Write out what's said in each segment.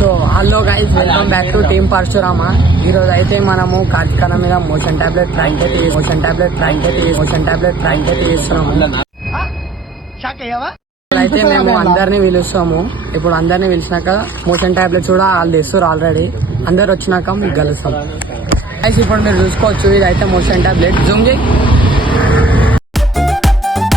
So hello guys, welcome back to team Parashurama. ఈ రోజు అయితే మనము కార్తీకాన మీద మోషన్ టాబ్లెట్ ప్రాంక్ అయితే చేస్తున్నాము. అయితే మేము అందరినీ పిలుస్తాము. ఇప్పుడు అందరినీ పిలిచినాక మోషన్ టాబ్లెట్స్ కూడా వాళ్ళు తెస్తారు ఆల్రెడీ. అందరు వచ్చినాక మీకు కలుస్తాం గైస్. ఇప్పుడు మీరు చూసుకోవచ్చు, ఇదైతే మోషన్ టాబ్లెట్. జూమ్ చేయి.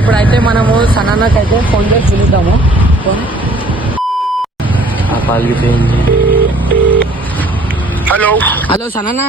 ఇప్పుడైతే మనము సనాన్నకి అయితే ఫోన్ చేసి పిలుద్దాము. హలో హలో సనాన్న,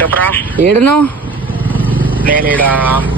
చెప్పరా. ఏడును? నేను ఇక్కడ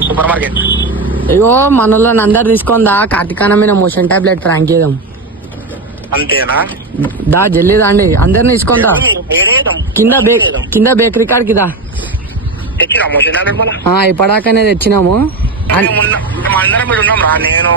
సూపర్ మార్కెట్. అయ్యో మనలో అందరు తీసుకుందా కార్తీకాన మీద మోషన్ టాబ్లెట్ ప్రాంక్ చేద్దాం. అంతేనా? దా జల్లి దాండి, అందరిని తీసుకుందా. కింద బేకరీ కాడికి దా. తెచ్చిరా మోషన్ టాబ్లెట్ మళ్ళా? ఇప్పటిదాకానే తెచ్చినాము. అందరం మీరు ఉన్నాం రా. నేను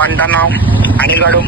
పంటన్నా, అనిల్ గాడు.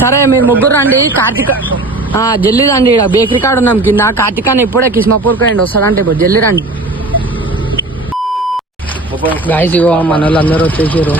సరే మీరు ముగ్గురు రండి. కార్తీక జల్లి రండి. ఇక్కడ బేకరీ కాడ ఉన్నాం కింద. కార్తీకాన్ని ఇప్పుడే కిస్మాపూర్ రండి, వస్తాడంటే ఇప్పుడు జల్లి రండి. గాయస్ ఇగో మన వాళ్ళు అందరూ వచ్చేసారు.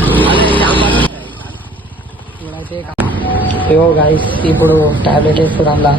ఇగో గాయస్ ఇప్పుడు టాబ్లెట్ వేస్తారు అందులో.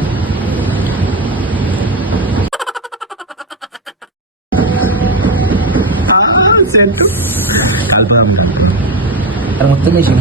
మొత్తం వేసి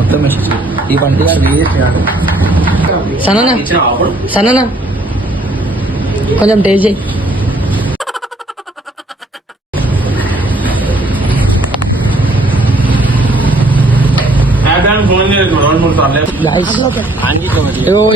ఈ బండి సన్న కొంచెం టేస్ట్ చేయి.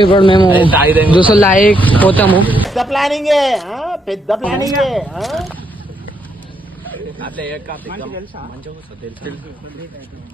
ఇప్పుడు మేము జ్యూసులు తాగి పోతాము. పెద్ద ప్లానింగ్.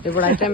ఇప్పుడైతే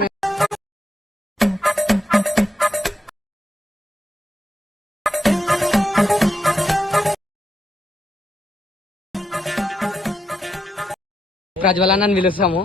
ప్రజ్వలనని పిలుస్తాము.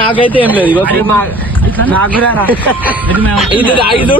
నాకైతే ఏం లేదు. ఇది ఐదు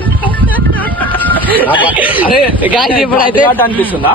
ఇప్పుడైతే అనిపిస్తుందా?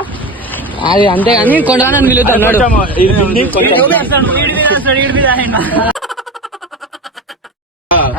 అది అంతే కానీ కొండనని పిలుతున్నాడు.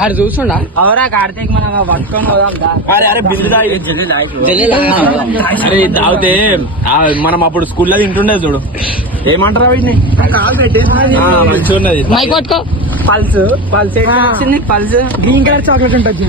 అది చూస్తుండా అవరా కార్తీక్ మనం పట్టుకొని అరే తాగితే మనం అప్పుడు స్కూల్లో తింటుండే చూడు, ఏమంటారా వీటిని? మంచిగా ఉన్నది. మైక్ పట్టుకో. Pulse pulse green colour chocolate ఉంటుంది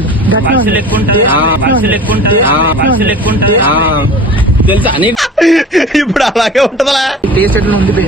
తెలుసా? ఇప్పుడు అలాగే ఉంటుందా? టేస్ట్ ఎట్లా ఉంది?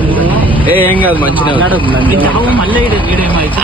ఏం కాదు, మంచిగా.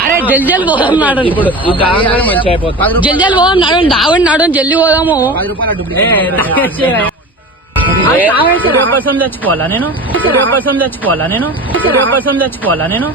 అరే జల్ పోదాం నాడు. ఇప్పుడు మంచిగా అయిపోతుంది. జల్ పోదాం నాడు. నాడు జల్ది పోదాము. చచ్చిపోవాలా నేను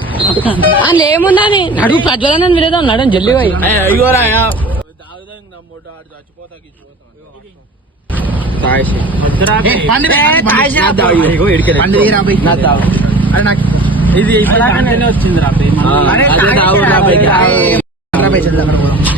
అందులో ఏముందా అని నడుగు ప్రజ్వలనని విలేదాం నడు జల్లి పోయి.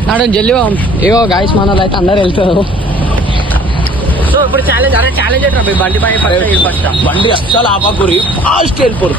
నాడు జల్లి పోదాం. ఏవో గాయస్ మన వాళ్ళు అయితే అందరు వెళ్తారు. ఇప్పుడు బండి అస్సలు ఆపకూరి, ఫాస్ట్ వెళ్ళిపోరు.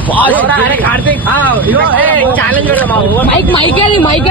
మైక్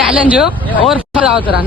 ఛాలెంజ్ ఓవర్ అవుతారా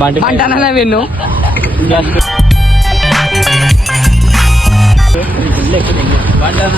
బంటనే విన్ను.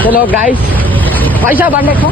చలో గాయస్ పైసా బండి ఎక్కువ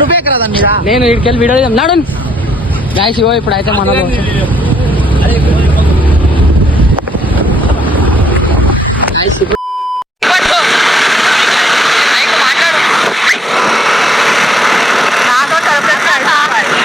నువ్వే కదా మీద నేను ఇక్కడికి వీడియో నాడు గాయస్. ఇవో ఇప్పుడైతే మనలో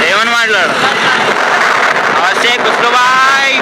ఏమని మాట్లాడు? నమస్తే కుష్ణుబాయ్.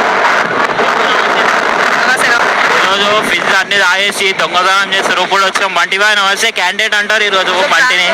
ఈరోజు పిజ్జా అన్ని తాగేసి దొంగతనం చేస్తారు. ఇప్పుడు వచ్చాం బంటి బాయ్. నమస్తే క్యాండిడేట్ అంటారు ఈరోజు బంటిని.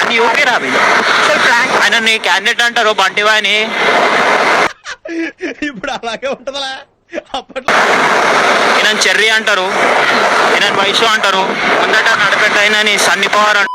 అన్ని ఊపి రా ఆయన నీ క్యాండిడేట్ అంటారు బంటి బాయ్ని. ఇప్పుడు అలాగే ఉంటదా అప్పట్లో. ఈయన చెర్రీ అంటారు, ఈయన వైషు అంటారు. ముందట నడిపెట్ట అయినని సన్నీ పవర్ అంటారు.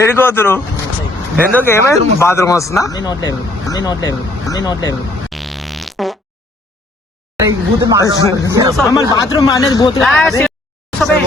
ఏడుకోతురు ఎందుకు ఏమైంది? బాత్రూమ్ వస్తుందా? బాత్రూమ్ అనేది బూత్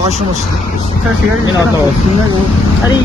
వాష్రూమ్ అరే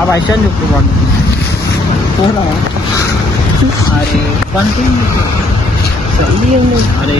ఆ వైశాన్ చెప్తున్నాను. అరే అరే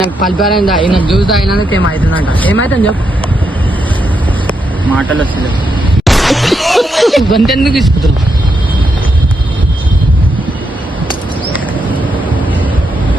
నాకు పలిపారైందా ఈయన జ్యూస్ తాగినందుకు ఏమవుతుందంట. ఏమైతుంది చెప్పు. మాటలు వస్తుంది. గొంతెందుకు తీసుకుంటున్నావు?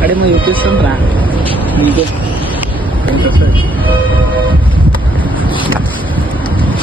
అడే మా చూపిస్తాం రా నీకే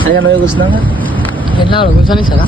అదే నువ్వు కూర్చున్నావు ఎట్లా కూర్చొని సరా.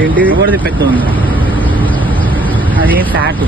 ఏంటి ఎవరిది పెద్ద ఉంది? అదే ఫ్యాట్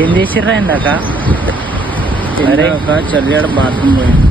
ఏం చేసిర్రా ఇందాక? అరే చర్యాడ బాత్రూమ్ పోయింది.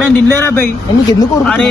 నేను తినలేరా బై నీకు ఎందుకు? అరే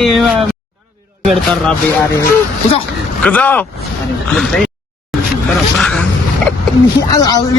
పెడతారు రా బై. అరే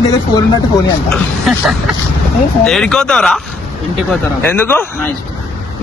దగ్గర ఫోన్ ఉన్నట్టు ఫోన్ అంట. ఏడుకోతావురా? ఇంటికి పోతారా? ఎందుకు? నా ఇష్టం.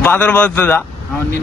బాత్రూమ్ పోతుందా? అన్ని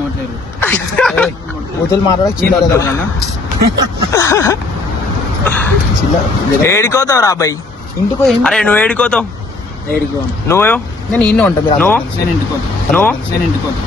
నోట్లేరు. బూతులు మాట్లాడ ఏడుకోతావురా అబ్బాయి? ఇంటికో. అరే నువ్వు ఏడుకోతావు? ఏడికి నువ్వు నేను ఇన్నే ఉంటా. నువ్వు నేను ఇంటికి పోతా. నువ్వు నేను ఇంటికి పోతా.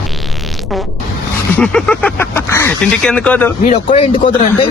ఇంటికి ఎందుకు పోతావు? వీడు ఒక్కడే ఇంటికి పోతాడంటే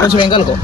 కొంచెం వెంకలుకో.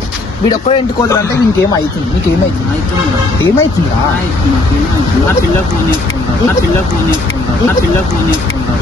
వీడు ఒక్కడే ఇంటికి పోతాడంటే ఇంకేం అవుతుంది. నీకేమైతుంది? ఏమైతుందా?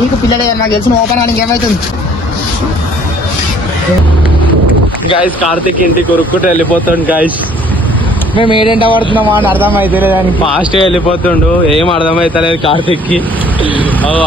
నీకు పిల్లలే నాకు తెలిసిన ఓపెన్ అని ఏమైతుంది? గాయస్ కార్తిక్ ఇంటికి కొరుక్కుంటూ వెళ్ళిపోతాడు గాయస్. మేము ఏడెంట పడుతున్నామా అని అర్థం అయితే లేదని ఫాస్ట్ గా వెళ్ళిపోతుండు. ఏం అర్థమైతలేదు కార్తిక్ కి.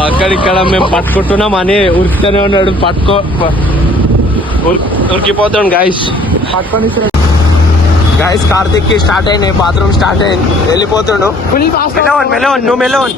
అక్కడిక్కడ మేము పట్టుకుంటున్నాం అని ఉరికితూనే ఉన్నాడు. ఉరికిపోతాడు గాయస్. పట్టుకొని గాయస్ కార్తిక్ కి స్టార్ట్ అయినాయి. బాత్రూమ్ స్టార్ట్ అయింది. వెళ్ళిపోతుండు. మెలవన్ నువ్వు మెలవన్.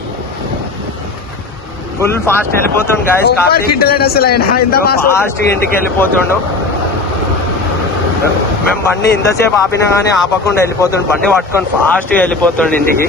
ఫుల్ ఫాస్ట్ వెళ్ళిపోతుండు గాయస్. కార్తిక్ అసలు ఆయన ఫాస్ట్ ఇంటికి వెళ్ళిపోతుండు. మేము బండి ఇంతసేపు ఆపినా కానీ ఆపకుండా వెళ్ళిపోతుండు. బండి పట్టుకొని ఫాస్ట్ గా వెళ్ళిపోతుండు ఇంటికి.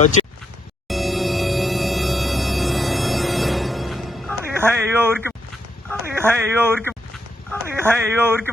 వచ్చి అయ్యో ఊరికి